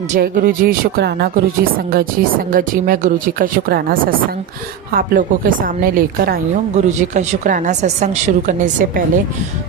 जय गुरु जी। शुक्राना गुरु जी। संगत जी मैं गुरु जी का शुक्राना सत्संग आप लोगों के सामने लेकर आई हूँ। गुरु जी का शुक्राना सत्संग शुरू करने से पहले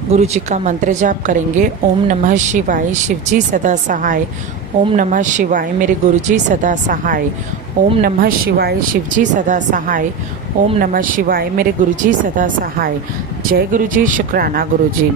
गुरु जी का मंत्र जाप करेंगे। ओम नमः शिवाय, शिव जी सदा सहाय। ओम नमः शिवाय, मेरे गुरु जी सदा सहाय। ओम नमः शिवाय, शिव जी सदा सहाय। ओम नमः शिवाय, मेरे गुरु जी सदा सहाय। जय गुरु जी। शुक्राना गुरु जी।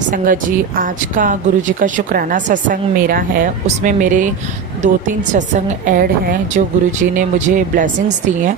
संगत जी, आज का गुरु जी का शुक्राना सत्संग मेरा है। उसमें मेरे 2-3 सत्संग ऐड हैं जो गुरु जी ने मुझे ब्लेसिंग्स दी हैं,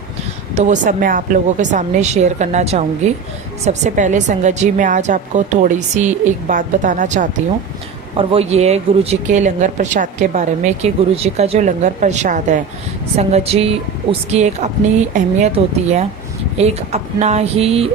तो वो सब मैं आप लोगों के सामने शेयर करना चाहूँगी। सबसे पहले संगत जी, मैं आज आपको थोड़ी सी एक बात बताना चाहती हूँ, और वो ये है गुरु जी के लंगर प्रसाद के बारे में कि गुरु जी का जो लंगर प्रसाद है संगत जी, उसकी एक अपनी अहमियत होती है, एक अपना ही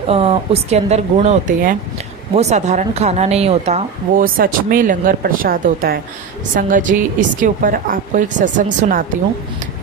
उसके अंदर गुण होते हैं। वो साधारण खाना नहीं होता, वो सच में लंगर प्रसाद होता है। संगत जी, इसके ऊपर आपको एक सत्संग सुनाती हूँ।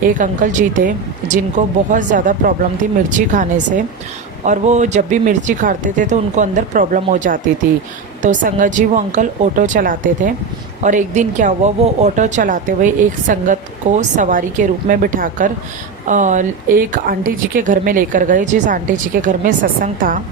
एक अंकल जी थे जिनको बहुत ज़्यादा प्रॉब्लम थी मिर्ची खाने से, और वो जब भी मिर्ची खाते थे तो उनको अंदर प्रॉब्लम हो जाती थी। तो संगत जी, वो अंकल ऑटो चलाते थे, और एक दिन क्या हुआ, वो ऑटो चलाते हुए एक संगत को सवारी के रूप में बिठाकर एक आंटी जी के घर में लेकर गए। जिस आंटी जी के घर में सत्संग था,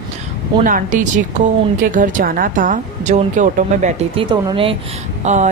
उन आंटी जी को उनके घर जाना था जो उनके ऑटो में बैठी थी। तो उन्होंने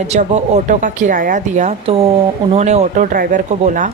जब ऑटो का किराया दिया तो उन्होंने ऑटो ड्राइवर को बोला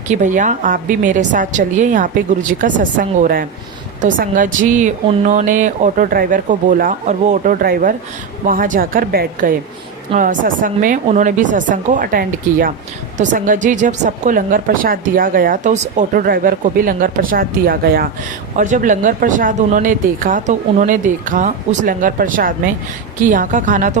कि भैया आप भी मेरे साथ चलिए, यहाँ पे गुरुजी का सत्संग हो रहा है। तो संगत जी, उन्होंने ऑटो ड्राइवर को बोला और वो ऑटो ड्राइवर वहाँ जाकर बैठ गए सत्संग में। उन्होंने भी सत्संग को अटेंड किया। तो संगत जी, जब सबको लंगर प्रसाद दिया गया तो उस ऑटो ड्राइवर को भी लंगर प्रसाद दिया गया, और जब लंगर प्रसाद उन्होंने देखा तो उन्होंने देखा उस लंगर प्रसाद में कि यहाँ का खाना तो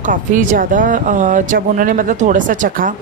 काफ़ी ज़्यादा, जब उन्होंने मतलब थोड़ा सा चखा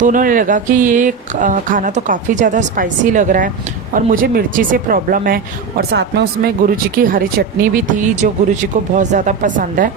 तो उन्होंने लगा कि ये खाना तो काफ़ी ज़्यादा स्पाइसी लग रहा है और मुझे मिर्ची से प्रॉब्लम है, और साथ में उसमें गुरुजी की हरी चटनी भी थी जो गुरुजी को बहुत ज़्यादा पसंद है,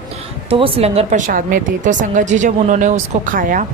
तो वो उस लंगर प्रसाद में थी। तो संगत जी, जब उन्होंने उसको खाया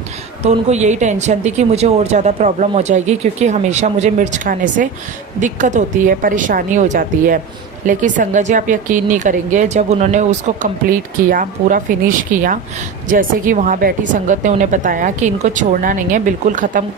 तो उनको यही टेंशन थी कि मुझे और ज़्यादा प्रॉब्लम हो जाएगी, क्योंकि हमेशा मुझे मिर्च खाने से दिक्कत होती है, परेशानी हो जाती है। लेकिन संगत जी, आप यकीन नहीं करेंगे, जब उन्होंने उसको कंप्लीट किया, पूरा फिनिश किया, जैसे कि वहाँ बैठी संगत ने उन्हें बताया कि इनको छोड़ना नहीं है, बिल्कुल ख़त्म,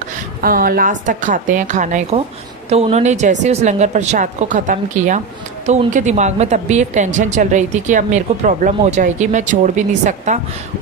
लास्ट तक खाते हैं खाने को। तो उन्होंने जैसे उस लंगर प्रसाद को ख़त्म किया तो उनके दिमाग में तब भी एक टेंशन चल रही थी कि अब मेरे को प्रॉब्लम हो जाएगी, मैं छोड़ भी नहीं सकता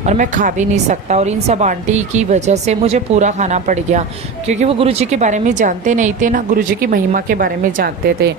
और मैं खा भी नहीं सकता, और इन सब आंटी की वजह से मुझे पूरा खाना पड़ गया, क्योंकि वो गुरुजी के बारे में जानते नहीं थे ना, गुरुजी की महिमा के बारे में जानते थे।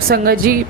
संगत जी,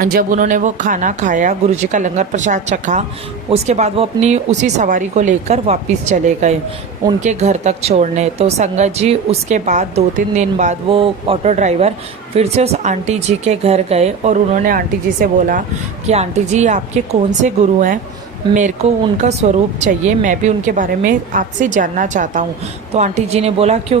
जब उन्होंने वो खाना खाया, गुरुजी का लंगर प्रसाद चखा, उसके बाद वो अपनी उसी सवारी को लेकर वापस चले गए उनके घर तक छोड़ने। तो संगत जी, उसके बाद 2-3 दिन बाद वो ऑटो ड्राइवर फिर से उस आंटी जी के घर गए और उन्होंने आंटी जी से बोला कि आंटी जी, आपके कौन से गुरु हैं, मेरे को उनका स्वरूप चाहिए, मैं भी उनके बारे में आपसे जानना चाहता हूँ। तो आंटी जी ने बोला, क्यों,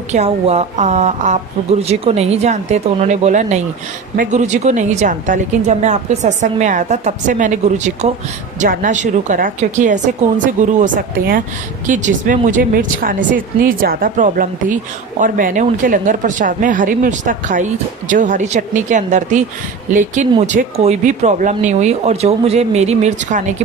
क्या हुआ, आप गुरुजी को नहीं जानते? तो उन्होंने बोला, नहीं, मैं गुरुजी को नहीं जानता, लेकिन जब मैं आपके सत्संग में आया था तब से मैंने गुरुजी को जानना शुरू करा, क्योंकि ऐसे कौन से गुरु हो सकते हैं कि जिसमें मुझे मिर्च खाने से इतनी ज़्यादा प्रॉब्लम थी, और मैंने उनके लंगर प्रसाद में हरी मिर्च तक खाई जो हरी चटनी के अंदर थी, लेकिन मुझे कोई भी प्रॉब्लम नहीं हुई, और जो मुझे मेरी मिर्च खाने की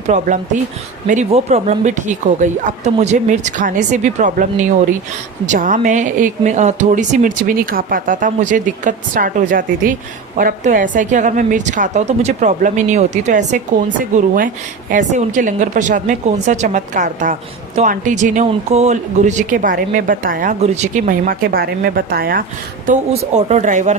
प्रॉब्लम थी, मेरी वो प्रॉब्लम भी ठीक हो गई। अब तो मुझे मिर्च खाने से भी प्रॉब्लम नहीं हो रही। जहाँ मैं थोड़ी सी मिर्च भी नहीं खा पाता था, मुझे दिक्कत स्टार्ट हो जाती थी, और अब तो ऐसा है कि अगर मैं मिर्च खाता हूँ तो मुझे प्रॉब्लम ही नहीं होती। तो ऐसे कौन से गुरु हैं, ऐसे उनके लंगर प्रसाद में कौन सा चमत्कार था? तो आंटी जी ने उनको गुरुजी के बारे में बताया, गुरुजी की महिमा के बारे में बताया, तो उस ऑटो ड्राइवर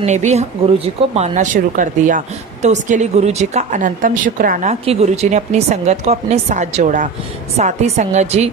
ने भी गुरुजी को मानना शुरू कर दिया। तो उसके लिए गुरुजी का अनंतम शुक्राना कि गुरुजी ने अपनी संगत को अपने साथ जोड़ा। साथ ही संगत जी,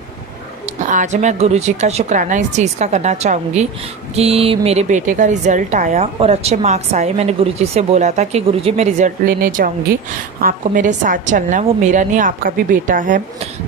आज मैं गुरुजी का शुक्राना इस चीज़ का करना चाहूँगी कि मेरे बेटे का रिज़ल्ट आया और अच्छे मार्क्स आए। मैंने गुरुजी से बोला था कि गुरुजी, मैं रिज़ल्ट लेने जाऊँगी, आपको मेरे साथ चलना है, वो मेरा नहीं आपका भी बेटा है,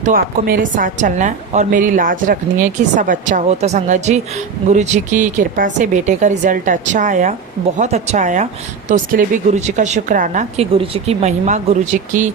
तो आपको मेरे साथ चलना है और मेरी लाज रखनी है कि सब अच्छा हो। तो संगत जी, गुरुजी की कृपा से बेटे का रिज़ल्ट अच्छा आया, बहुत अच्छा आया। तो उसके लिए भी गुरुजी का शुक्राना कि गुरुजी की महिमा, गुरुजी की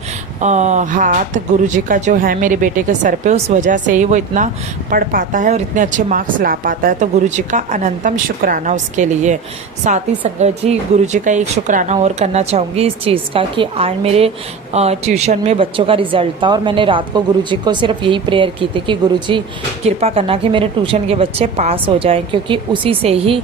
हाथ, गुरुजी का जो है मेरे बेटे के सर पे, उस वजह से ही वो इतना पढ़ पाता है और इतने अच्छे मार्क्स ला पाता है। तो गुरुजी का अनंतम शुक्राना उसके लिए। साथ ही संगत जी, गुरुजी का एक शुक्राना और करना चाहूँगी इस चीज़ का कि आज मेरे ट्यूशन में बच्चों का रिजल्ट था और मैंने रात को गुरुजी को सिर्फ यही प्रेयर की थी कि गुरुजी कृपा करना कि मेरे ट्यूशन के बच्चे पास हो जाएं, क्योंकि उसी से ही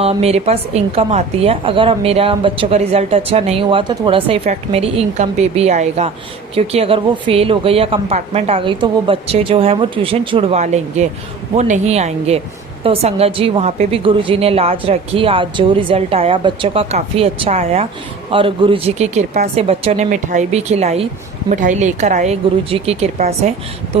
मेरे पास इनकम आती है। अगर मेरा बच्चों का रिजल्ट अच्छा नहीं हुआ तो थोड़ा सा इफेक्ट मेरी इनकम पे भी आएगा, क्योंकि अगर वो फेल हो गई या कंपार्टमेंट आ गई तो वो बच्चे जो हैं वो ट्यूशन छुड़वा लेंगे, वो नहीं आएंगे। तो संगत जी, वहाँ पे भी गुरुजी ने लाज रखी। आज जो रिज़ल्ट आया बच्चों का काफ़ी अच्छा आया और गुरुजी की कृपा से बच्चों ने मिठाई भी खिलाई, मिठाई लेकर आए गुरुजी की कृपा से। तो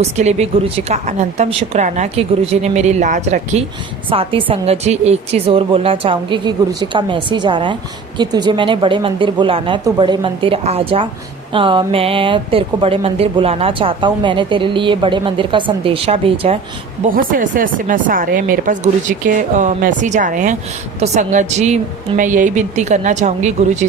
उसके लिए भी गुरुजी का अनंतम शुक्राना कि गुरुजी ने मेरी लाज रखी। साथ ही संगत जी, एक चीज़ और बोलना चाहूँगी कि गुरुजी का मैसेज आ रहा है कि तुझे मैंने बड़े मंदिर बुलाना है, तू बड़े मंदिर आ जा। मैं तेरे को बड़े मंदिर बुलाना चाहता हूँ। मैंने तेरे लिए बड़े मंदिर का संदेशा भेजा है। बहुत से ऐसे एसएमएस आ रहे हैं मेरे पास, गुरुजी के मैसेज आ रहे हैं। तो संगत जी, मैं यही विनती करना चाहूँगी गुरुजी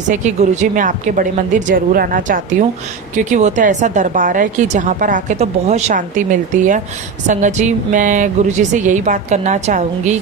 से कि गुरुजी, मैं आपके बड़े मंदिर ज़रूर आना चाहती हूँ, क्योंकि वो तो ऐसा दरबार है कि जहाँ पर आके तो बहुत शांति मिलती है। संगत जी, मैं गुरुजी से यही बात करना चाहूँगी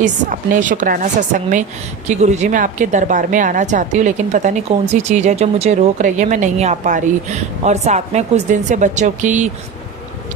इस अपने शुक्राना सत्संग में कि गुरुजी, मैं आपके दरबार में आना चाहती हूँ, लेकिन पता नहीं कौन सी चीज़ है जो मुझे रोक रही है, मैं नहीं आ पा रही। और साथ में कुछ दिन से बच्चों की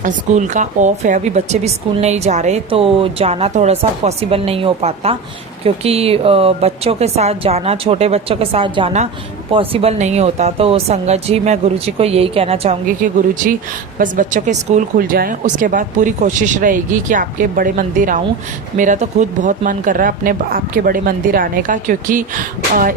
स्कूल का ऑफ है, अभी बच्चे भी स्कूल नहीं जा रहे, तो जाना थोड़ा सा पॉसिबल नहीं हो पाता, क्योंकि बच्चों के साथ जाना, छोटे बच्चों के साथ जाना पॉसिबल नहीं होता। तो संगत जी, मैं गुरुजी को यही कहना चाहूँगी कि गुरुजी, बस बच्चों के स्कूल खुल जाएं, उसके बाद पूरी कोशिश रहेगी कि आपके बड़े मंदिर आऊँ। मेरा तो खुद बहुत मन कर रहा है अपने आपके बड़े मंदिर आने का, क्योंकि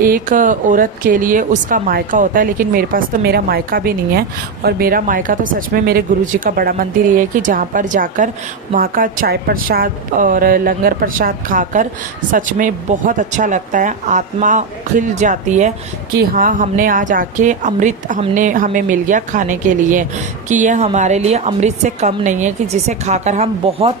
एक औरत के लिए उसका मायका होता है, लेकिन मेरे पास तो मेरा मायका भी नहीं है। और मेरा मायका तो सच में मेरे गुरुजी का बड़ा मंदिर ये है कि जहाँ पर जाकर वहाँ का चाय प्रसाद और लंगर प्रसाद खाकर सच में बहुत अच्छा लगता है, आत्मा खिल जाती है कि हाँ, हमने आज आके अमृत हमें मिल गया खाने के लिए, कि यह हमारे लिए अमृत से कम नहीं है, कि जिसे खाकर हम बहुत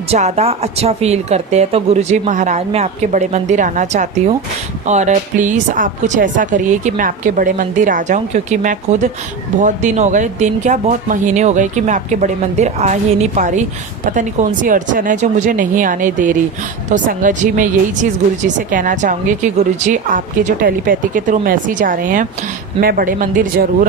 ज़्यादा अच्छा फील करते हैं। तो गुरुजी महाराज, मैं आपके बड़े मंदिर आना चाहती हूँ और प्लीज़ आप कुछ ऐसा करिए कि मैं आपके बड़े मंदिर आ जाऊँ, क्योंकि मैं खुद बहुत दिन हो गए, दिन क्या बहुत महीने हो गए कि मैं आपके बड़े मंदिर आ ही नहीं पा रही। पता नहीं कौन सी अड़चन है जो मुझे नहीं आने दे रही। तो संगत जी, मैं यही चीज़ गुरुजी से कहना चाहूँगी कि गुरुजी, आपके जो टेलीपैथी के थ्रू मैसेज आ रहे हैं, मैं बड़े मंदिर ज़रूर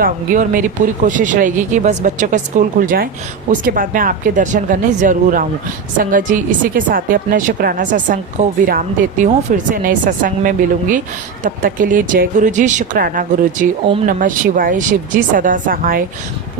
आऊँगी और मेरी पूरी कोशिश रहेगी कि बस बच्चों का स्कूल खुल जाए, उसके बाद मैं आपके दर्शन करने ज़रूर आऊँ। संगत जी, इसी के साथ ही अपना शुक्राना सत्संग को विराम देती हूँ। फिर से नए सत्संग में मिलूंगी, तब तक के लिए जय गुरुजी, शुक्राना गुरुजी। ओम नमः शिवाय, शिव जी सदा सहाय।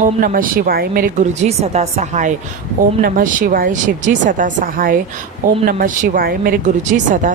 ओम नमः शिवाय, मेरे गुरुजी सदा सहाय। ओम नमः शिवाय, शिव जी सदा सहाय। ओम नमः शिवाय, मेरे गुरुजी सदा